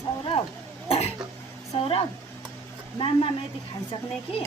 सौरभ सौरभ मामा यति खाइसक्ने कि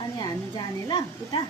अनि हामी जाने ल उता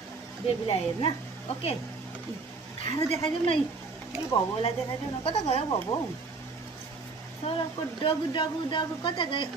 बेबीलाई हेर्न। ओके खाएर देखाइदेऊ न यो भौलाई देखाइदेऊ न। कता गयो भौबो? सौरभको डगु डगु डगु कता गयो?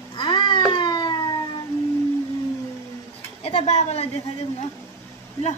यता बाबालाई देखाइदेऊ न ल।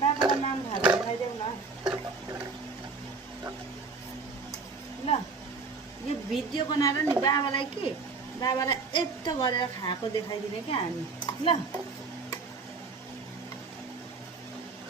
बाबालाई नाम खाएर देखाइदेऊ न ल। यो भिडियो बनाएर नि बाबालाई के बाबालाई यस्तो गरेर खाएको देखाइदिने क्या हामी ल।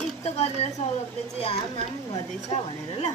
यस्तो गरेर सौरभले चाहिँ आम आम गर्दैछ भनेर ल।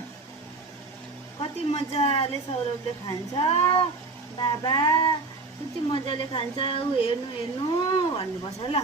कति मजाले सौरभले खान्छ बाबा, कति मजाले खान्छ ऊ हेर्नु हेर्नु भन्नुपर्छ ल।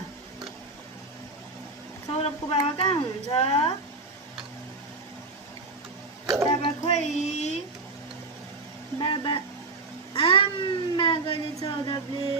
सौरभको बाबा कहाँ हुनुहुन्छ? बाबा खोइ बाबा आमा गर्ने सौरभले